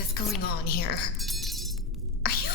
is going on here? Are you...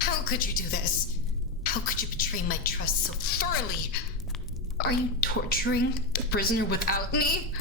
How could you do this? How could you betray my trust so thoroughly? Are you torturing the prisoner without me?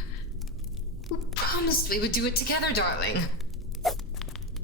We promised we would do it together, darling.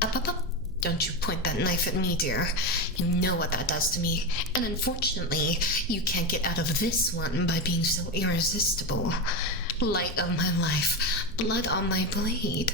Up. Don't you point that knife at me, dear. You know what that does to me. And unfortunately, you can't get out of this one by being so irresistible. Light of my life, blood on my blade.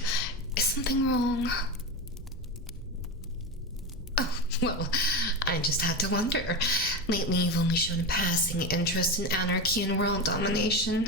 Is something wrong? Oh, well, I just had to wonder. Lately, you've only shown a passing interest in anarchy and world domination.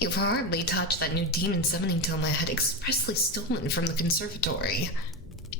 You've hardly touched that new demon summoning tome I had expressly stolen from the conservatory.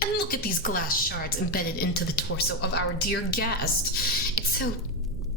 And look at these glass shards embedded into the torso of our dear guest. It's so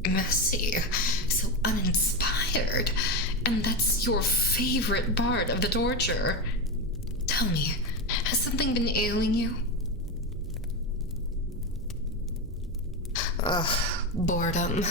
messy, so uninspired. And that's your favorite part of the torture. Tell me, has something been ailing you? Ugh, boredom.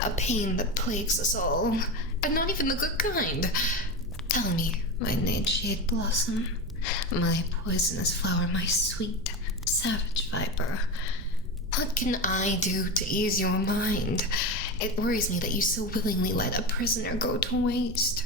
A pain that plagues us all. And not even the good kind. Tell me, my nightshade blossom. My poisonous flower, my sweet, savage viper. What can I do to ease your mind? It worries me that you so willingly let a prisoner go to waste.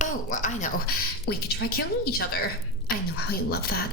Oh, I know. We could try killing each other. I know how you love that.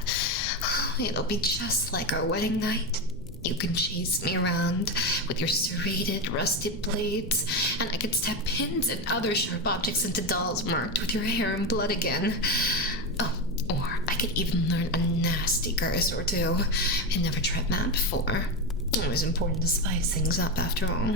It'll be just like our wedding night. You can chase me around with your serrated, rusted blades, and I could stab pins and other sharp objects into dolls marked with your hair and blood again. Oh, or I could even learn a nasty curse or two. I never tried that before. It was important to spice things up after all.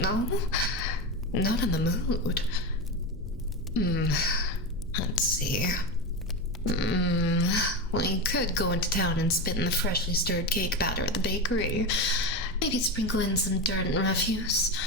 No? Not in the mood. Let's see. We could go into town and spit in the freshly stirred cake batter at the bakery. Maybe sprinkle in some dirt and refuse.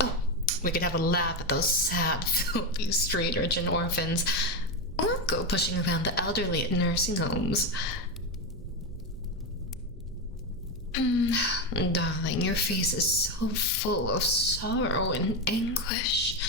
Oh, we could have a laugh at those sad, filthy street urchin orphans. Or go pushing around the elderly at nursing homes. Darling, your face is so full of sorrow and anguish.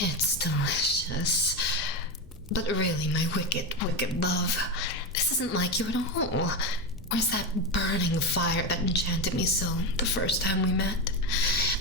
It's delicious. But really, my wicked, wicked love, this isn't like you at all. Where's that burning fire that enchanted me so the first time we met?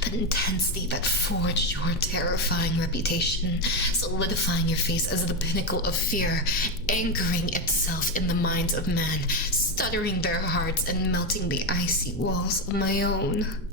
That intensity that forged your terrifying reputation, solidifying your face as the pinnacle of fear, anchoring itself in the minds of men, stuttering their hearts and melting the icy walls of my own.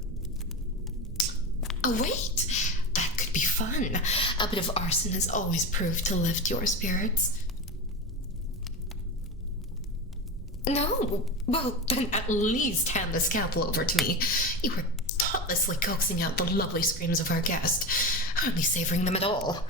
Oh, wait! That could be fun. A bit of arson has always proved to lift your spirits. No? Well, then at least hand the scalpel over to me. You were thoughtlessly coaxing out the lovely screams of our guest, hardly savoring them at all.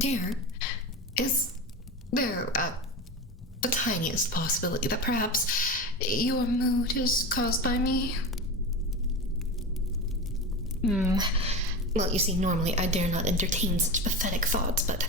Dear, is there the tiniest possibility that perhaps your mood is caused by me? Well, you see, normally I dare not entertain such pathetic thoughts, but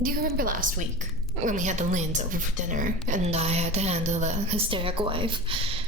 do you remember last week when we had the Lynns over for dinner and I had to handle the hysteric wife?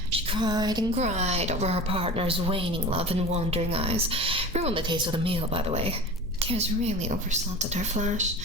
She cried and cried over her partner's waning love and wandering eyes. Ruined the taste of the meal, by the way. Tears really oversalted her flesh.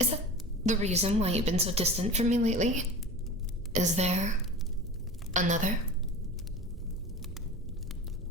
Is that the reason why you've been so distant from me lately? Is there another?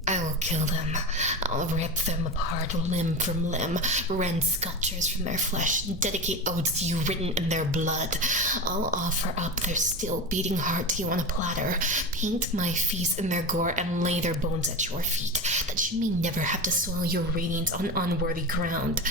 I will kill them. I'll rip them apart limb from limb, rend sculptures from their flesh, and dedicate odes to you written in their blood. I'll offer up their still beating heart to you on a platter, paint my face in their gore, and lay their bones at your feet, that you may never have to soil your radiance on unworthy ground.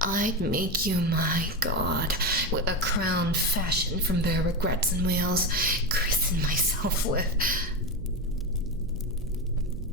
I'd make you my god, with a crown fashioned from their regrets and wails, christen myself with...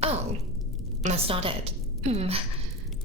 Oh, that's not it.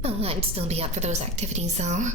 Well, I'd still be up for those activities, though,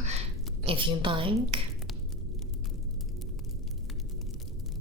if you'd like.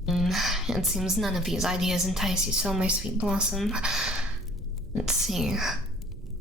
It seems none of these ideas entice you so, my sweet blossom. Let's see.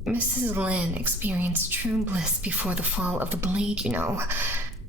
Mrs. Lynn experienced true bliss before the fall of the blade, you know.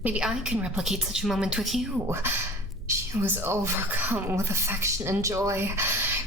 Maybe I can replicate such a moment with you. She was overcome with affection and joy,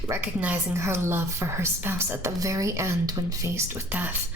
recognizing her love for her spouse at the very end when faced with death.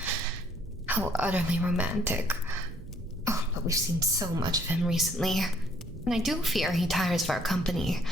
How utterly romantic. Oh, but we've seen so much of him recently, and I do fear he tires of our company.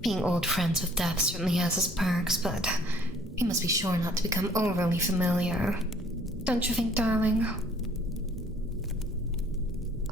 Being old friends with death certainly has its perks, but he must be sure not to become overly familiar. Don't you think, darling?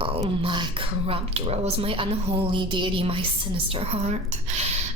Oh, my corrupt rose, my unholy deity, my sinister heart.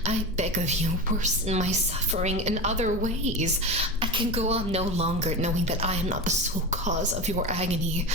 I beg of you, worsen my suffering in other ways. I can go on no longer knowing that I am not the sole cause of your agony.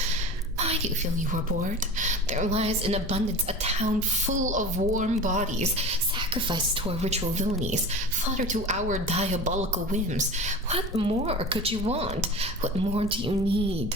Why do you feel you are bored? There lies in abundance a town full of warm bodies, sacrificed to our ritual villainies, fodder to our diabolical whims. What more could you want? What more do you need?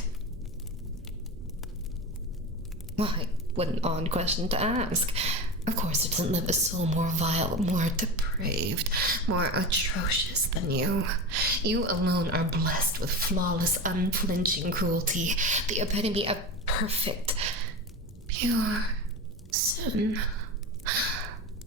Why, what an odd question to ask. Of course, there doesn't live a soul more vile, more depraved, more atrocious than you. You alone are blessed with flawless, unflinching cruelty, the epitome of perfect, pure sin.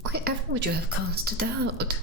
Why ever would you have cause to doubt?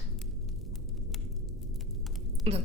The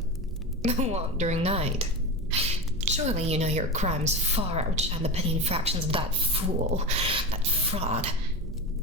wandering knight. Surely you know your crimes far outshine the petty infractions of that fool, that fraud.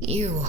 You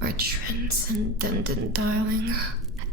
are transcendent, darling.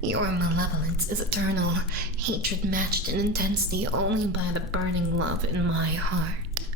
Your malevolence is eternal, hatred matched in intensity only by the burning love in my heart.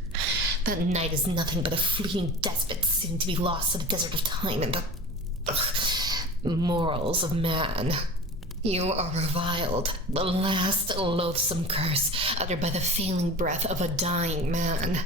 That night is nothing but a fleeting despot soon to be lost in the desert of time and the morals of man. You are reviled, the last loathsome curse uttered by the failing breath of a dying man.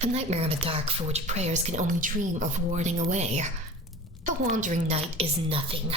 A nightmare in the dark for which prayers can only dream of warding away. The wandering night is nothing.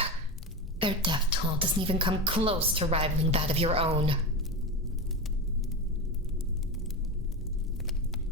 Their death toll doesn't even come close to rivaling that of your own.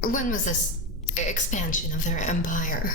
When was this expansion of their empire?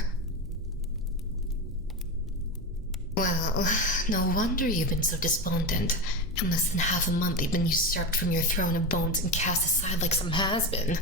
Well, no wonder you've been so despondent. In less than half a month, you've been usurped from your throne of bones and cast aside like some has-been.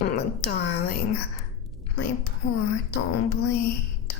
Oh, darling, my poor dull blade,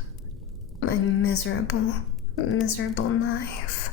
my miserable, miserable knife.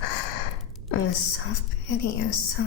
The self-pity is so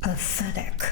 pathetic.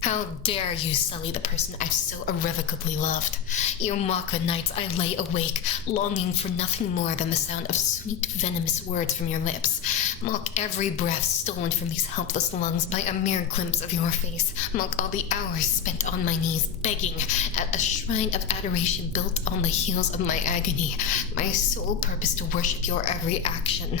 How dare you sully the person I've so irrevocably loved? You mock nights I lay awake, longing for nothing more than the sound of sweet, venomous words from your lips. Mock every breath stolen from these helpless lungs by a mere glimpse of your face. Mock all the hours spent on my knees, begging at a shrine of adoration built on the heels of my agony, my sole purpose to worship your every action.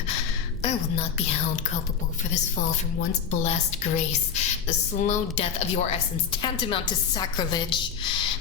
I will not be held culpable for this fall from once blessed grace, the slow death of your essence tantamount to sacrilege.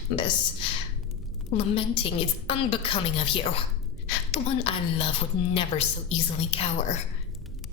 This lamenting is unbecoming of you. The one I love would never so easily cower.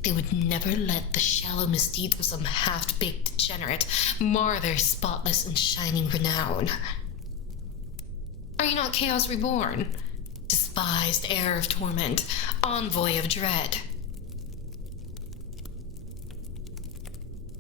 They would never let the shallow misdeeds of some half-baked degenerate mar their spotless and shining renown. Are you not Chaos Reborn? Despised heir of torment, envoy of dread.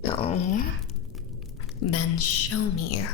No. Then show me,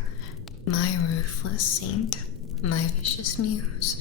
my ruthless saint, my vicious muse.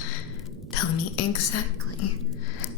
Tell me exactly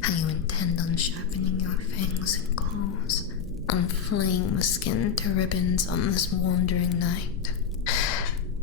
how you intend on sharpening your fangs and claws, on flaying the skin to ribbons on this wandering night.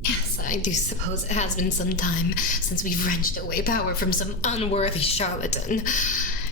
Yes, I do suppose it has been some time since we've wrenched away power from some unworthy charlatan.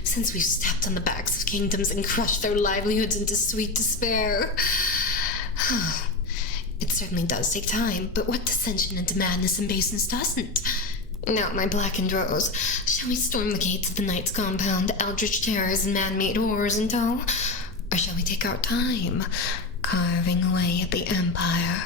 Since we've stepped on the backs of kingdoms and crushed their livelihoods into sweet despair. It certainly does take time, but what descension into madness and baseness doesn't? Now, my blackened rose, shall we storm the gates of the night's compound, eldritch terrors and man-made horrors in tow? Or shall we take our time, carving away at the empire,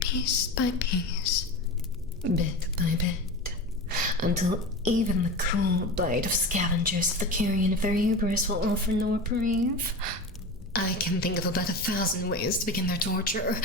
piece by piece, bit by bit, until even the cool bite of scavengers of the carrion of their hubris will offer no reprieve? I can think of about 1,000 ways to begin their torture,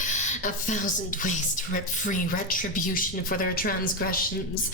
1,000 ways to rip free retribution for their transgressions,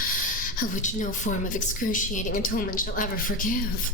of which no form of excruciating atonement shall ever forgive,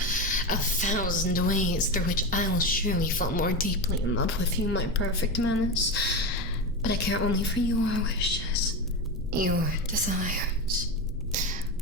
1,000 ways through which I will surely fall more deeply in love with you, my perfect menace. But I care only for your wishes, your desires.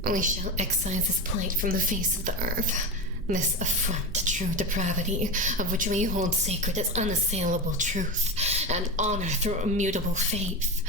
We shall excise this plight from the face of the earth, this affront to true depravity, of which we hold sacred as unassailable truth, and honor through immutable faith.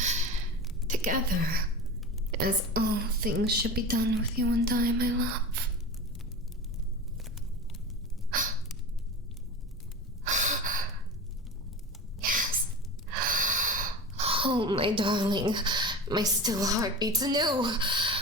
Together, as all things should be done with you and I, my love. Yes. Oh, my darling, my still heart beats anew.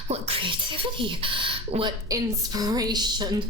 What creativity, what inspiration.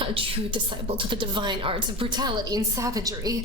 A true disciple to the divine arts of brutality and savagery.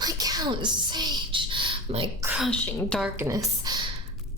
My callous sage, my crushing darkness.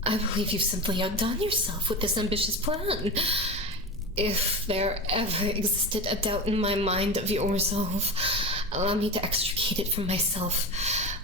I believe you've simply outdone yourself with this ambitious plan. If there ever existed a doubt in my mind of your resolve, allow me to extricate it from myself,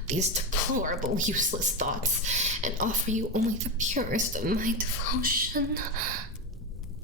these deplorable, useless thoughts, and offer you only the purest of my devotion.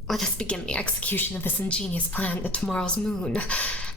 Let us begin the execution of this ingenious plan at tomorrow's moon.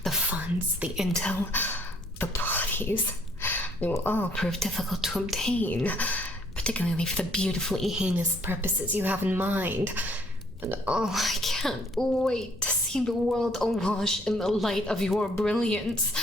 The funds, the intel, the bodies, they will all prove difficult to obtain, particularly for the beautifully heinous purposes you have in mind. But oh, I can't wait to see the world awash in the light of your brilliance,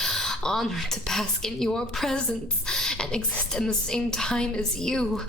honored to bask in your presence, and exist in the same time as you.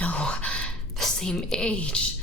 No, the same age.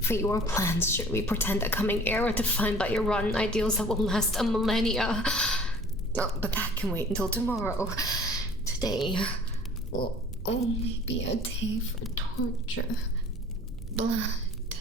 For your plans surely portend a coming era defined by your rotten ideals that will last a millennia. Oh, but that can wait until tomorrow. Today will only be a day for torture, blood,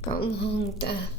prolonged death,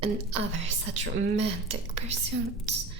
and other such romantic pursuits.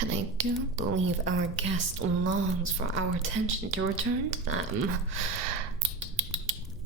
And I do believe our guest longs for our attention to return to them.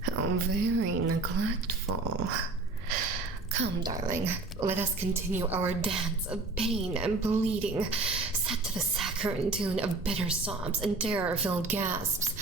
How very neglectful. Come, darling, let us continue our dance of pain and bleeding, set to the saccharine tune of bitter sobs and terror-filled gasps.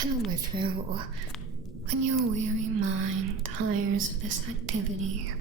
And when we're through, when your weary mind tires of this activity,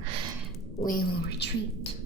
we will retreat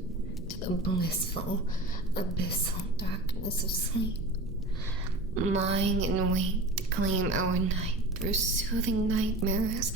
to the blissful, abyssal darkness of sleep, lying in wait to claim our night through soothing nightmares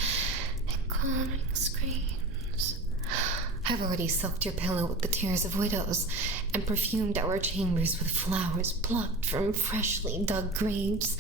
and calming screams. I've already soaked your pillow with the tears of widows and perfumed our chambers with flowers plucked from freshly dug graves,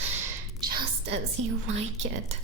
just as you like it.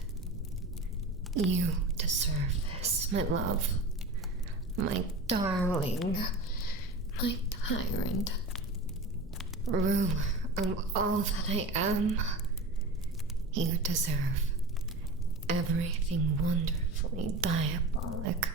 You deserve this, my love, my darling, my tyrant, ruler of all that I am. You deserve everything wonderfully diabolic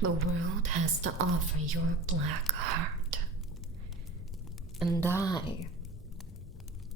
the world has to offer your black heart. And I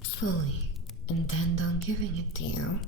fully intend on giving it to you.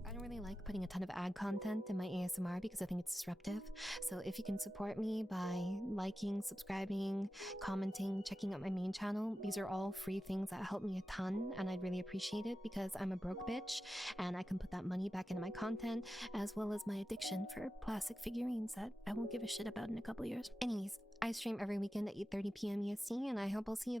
I don't really like putting a ton of ad content in my ASMR because I think it's disruptive. So if you can support me by liking, subscribing, commenting, checking out my main channel, these are all free things that help me a ton, and I'd really appreciate it because I'm a broke bitch and I can put that money back into my content, as well as my addiction for plastic figurines that I won't give a shit about in a couple years. Anyways, I stream every weekend at 8:30 p.m. EST, and I hope I'll see you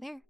there.